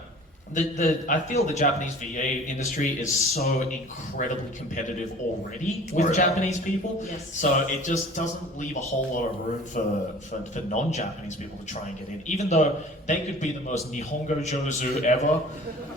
I feel the Japanese VA industry is so incredibly competitive already with Japanese people. Yes. So it just doesn't leave a whole lot of room for non-Japanese people to try and get in. Even though they could be the most Nihongo Jozu ever,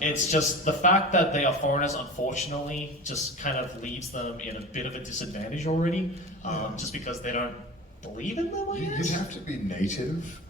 it's just the fact that they are foreigners, unfortunately, just kind of leaves them in a bit of a disadvantage already, just because they don't believe in them, I You'd guess. have to be native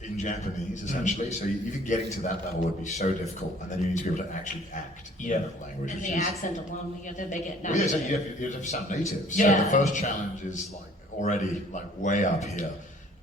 in Japanese, essentially. So even getting to that level would be so difficult, and then you need to be able to actually act in that language. And which the is- accent alone, you have to make it. Well, yeah, so you have to sound native. So Yeah. the first challenge is like already like way up here.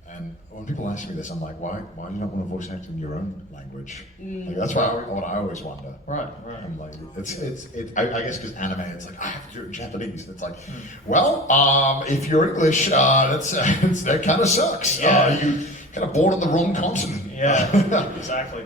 And when people ask me this, I'm like, why do you not want to voice act in your own language? Like, that's what I always wonder. Right. I'm like, I guess because anime, it's like, I have to do it in Japanese. It's like, well, if you're English, that kind of sucks. Yeah. You kind of born on the wrong continent. Yeah, exactly.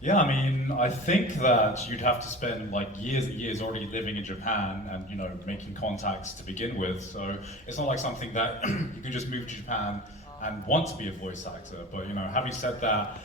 Yeah, I mean, I think that you'd have to spend like years and years already living in Japan and, you know, making contacts to begin with. So it's not like something that you can just move to Japan and want to be a voice actor. But, you know, having said that,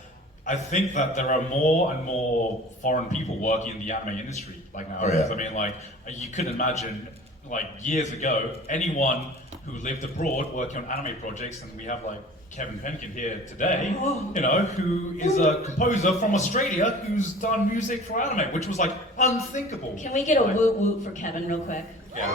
I think that there are more and more foreign people working in the anime industry like nowadays. yeah. I mean, like, you couldn't imagine, like, years ago, anyone who lived abroad working on anime projects, and we have, like, Kevin Penkin here today, you know, who is a composer from Australia who's done music for anime, which was, like, unthinkable. Can we get a woot woot for Kevin real quick? Yeah.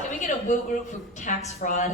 Can we get a woot woot for tax fraud?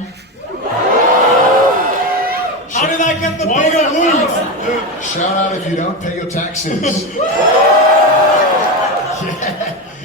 How did I get the bigger loot? Shout out if you don't pay your taxes. Yeah.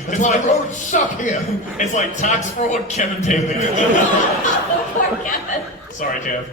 That's why roads suck here. It's like tax fraud, Kevin Penkin. Poor Kevin. Sorry, Kev.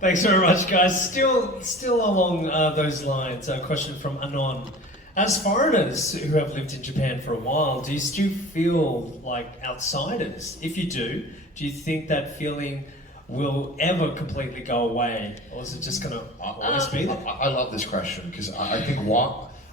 Thanks very much, guys. Still along those lines, a question from Anon. As foreigners who have lived in Japan for a while, do you still feel like outsiders? If you do you think that feeling will ever completely go away? Or is it just going to always be there? I love this question because I think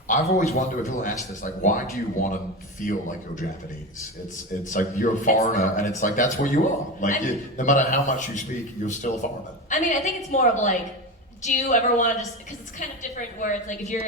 I've always wondered when people ask this, like, why do you want to feel like you're Japanese? It's like you're a foreigner, and it's like that's what you are. Like, no matter how much you speak, you're still a foreigner. I mean, I think it's more of like, do you ever want to just, because it's kind of different where it's like if you're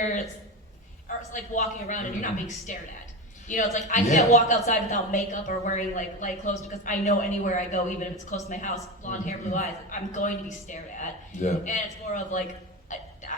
or it's like walking around and you're not being stared at. You know, it's like I can't walk outside without makeup or wearing like light clothes because I know anywhere I go, even if it's close to my house, blonde hair, blue eyes, I'm going to be stared at. Yeah. And it's more of like,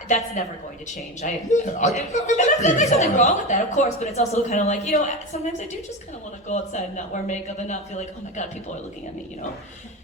that's never going to change. I and like there's nothing being wrong with that, of course, but it's also kind of like, you know, sometimes I do just kind of want to go outside and not wear makeup and not feel like, oh my god, people are looking at me, you know?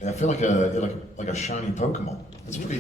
I feel like a shiny Pokemon. It's pretty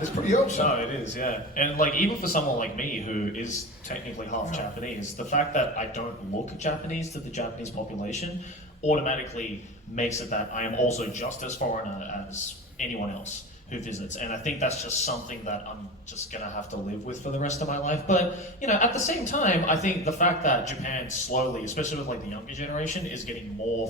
it's pretty awesome. No, it is, yeah. And like even for someone like me who is technically half Japanese, the fact that I don't look Japanese to the Japanese population automatically makes it that I am also just as foreigner as anyone else who visits. And I think that's just something that I'm just gonna have to live with for the rest of my life. But, you know, at the same time, I think the fact that Japan slowly, especially with like the younger generation, is getting more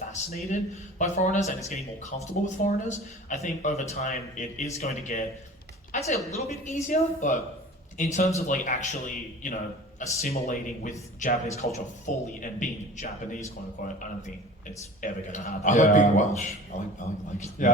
fascinated by foreigners and is getting more comfortable with foreigners, I think over time it is going to get, I'd say a little bit easier, but in terms of like actually, you know, assimilating with Japanese culture fully and being Japanese, quote unquote, I don't think it's ever going to happen. I like being Welsh. I like it. Yeah,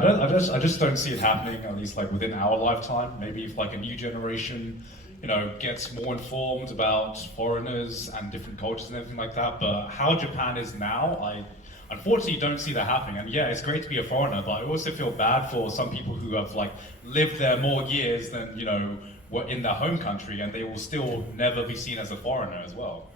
I just don't see it happening, at least like within our lifetime. Maybe if like a new generation, you know, gets more informed about foreigners and different cultures and everything like that. But how Japan is now, I unfortunately don't see that happening. And yeah, it's great to be a foreigner, but I also feel bad for some people who have like lived there more years than, you know, were in their home country, and they will still never be seen as a foreigner as well.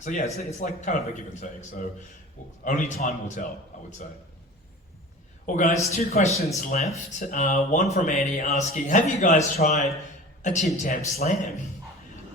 So yeah, it's like kind of a give and take. So only time will tell, I would say. Well, guys, 2 questions left. One from Annie asking, have you guys tried a Tim Tam Slam?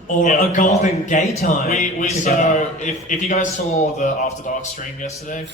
Or Yeah. a Golden Gay Time? We together? so if you guys saw the After Dark stream yesterday,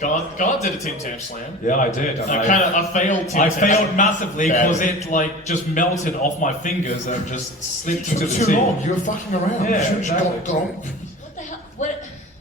God did a Tim Tam Slam. Yeah, I did. And I failed Tim I Tam failed Slam. massively because it like just melted off my fingers and just slipped into the Too sea. long. You were fucking around. Yeah, You should've exactly. gone. What the hell?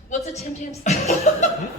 What's a Tim Tam Slam?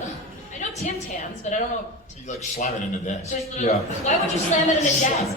I know Tim Tams, but I don't know. You like slam it in the desk. Just Yeah. Why would you slam it in a desk?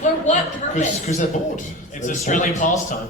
For what purpose? Because they're bored. It's They're Australian bored. pastime.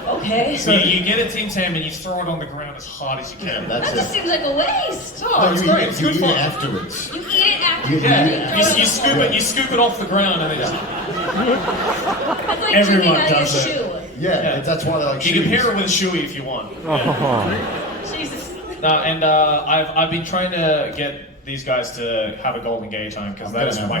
Okay. So you get a Tim Tam and you throw it on the ground as hard as you can. That's That just it. seems like a waste. Oh, it's you great. eat, It's you good eat fun. it afterwards. You eat it after You- you yeah. throw You it scoop it. You scoop it off the ground and then just, It's like Everyone drinking out of does your it. shoe. Yeah, that's why they like you can shoes. pair it with Shui if you want. Yeah. Jesus. No, and I've been trying to get these guys to have a Golden Gay Time because that is my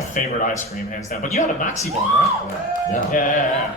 favorite ice cream, hands down. But you had a Maxi Bomb, right? Yeah. Yeah.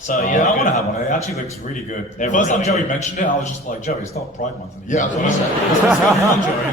So Yeah, I want to have one. It actually looks really good. They're The first time really Joey good. mentioned it, I was just like, Joey, it's not Pride Month anymore. Yeah, What's going on, Joey?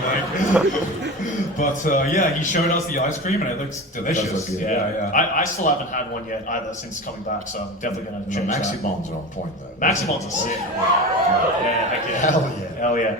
Like, but yeah, he showed us the ice cream and it looks delicious. It does look good. Yeah. I still haven't had one yet either since coming back, so I'm definitely gonna The change Maxi that. Bombs are on point though. Maxi Bombs are sick. Yeah, heck yeah. Hell yeah. Hell yeah.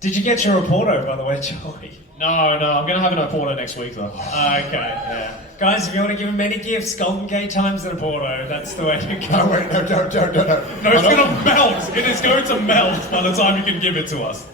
Did you get your Oporto, by the way, Joey? No, I'm gonna have an Oporto next week though. Okay, yeah. Guys, if you want to give him any gifts, Golden Gay Times and Oporto, that's the way to No, go. wait, no. No, it's gonna melt. It is going to melt by the time you can give it to us.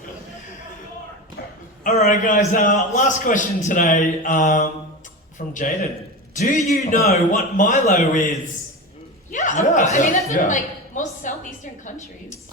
Alright, guys, last question today from Jaden. Do you know what Milo is? Yeah. Yeah, I mean, that's yeah. in like most southeastern countries.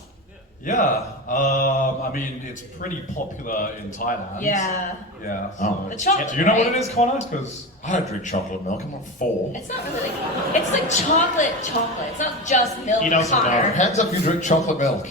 Yeah, I mean, it's pretty popular in Thailand. Yeah. Yeah. Oh. The chocolate. Do you know what right? it is, Connor? Because I don't drink chocolate milk. I'm not 4. It's not really like, it's like chocolate. It's not just milk. He doesn't know. Connor. Hands up if you drink chocolate milk.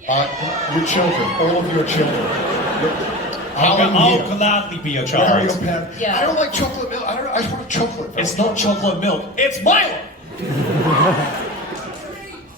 Your children, all of your children. I'll gladly be a Where are child. your parents? Yeah. I don't like chocolate milk. I just want chocolate. It's not chocolate milk. It's Milo.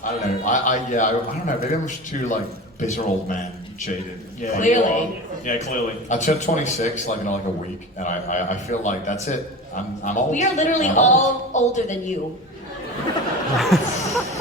I don't know. I don't know. Maybe I'm just too like bitter old man, jaded. Yeah, Clearly. you are. Yeah, clearly. I turned 26 like in like a week, and I feel like that's it. I'm old. We are literally I'm all older than you.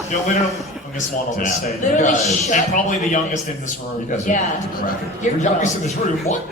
You're literally the youngest one on this Yeah. stage. Literally guys- shut. And probably the youngest in this room. You guys Yeah. are decrepit. You're You're youngest in gross. this room. What?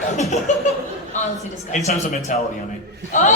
Honestly In disgusting. terms of mentality, I mean. Oh!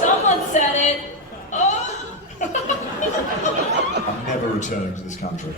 Someone said it. Oh! I'm never returning to this country.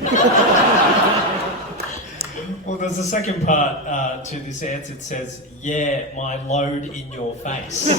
Well, there's a second part to this answer. It says, yeah, my load in your face.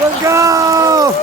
Let's go!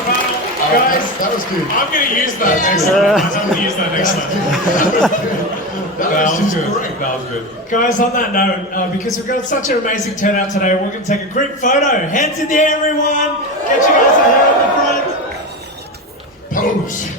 That was good. I'm gonna use that next time. I'm gonna use that next time. That was just great. That was good. Guys, on that note, because we've got such an amazing turnout today, we're going to take a group photo. Hands in the air, everyone. Get you guys a hand in the front. Pose.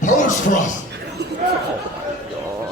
Pose for us.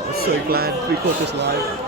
I'm so glad we caught this live.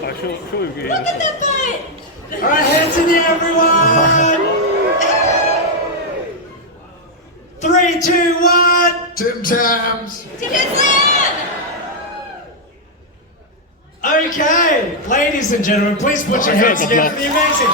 Look at that butt! All right, hands in the air, everyone. 3, 2, 1. Tim Tams. Okay, ladies and gentlemen, please put your hands together for the amazing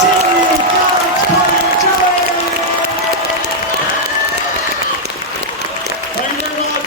Sydney Thank you very much.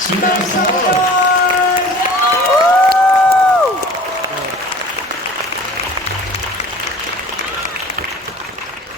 See you guys Make some tomorrow. noise.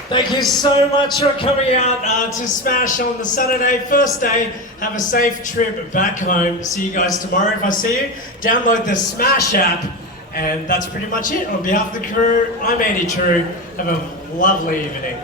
Thank you so much for coming out to Smash on the Saturday, first day. Have a safe trip back home. See you guys tomorrow. If I see you, download the Smash app. And that's pretty much it. On behalf of the crew, I'm Andy True. Have a lovely evening.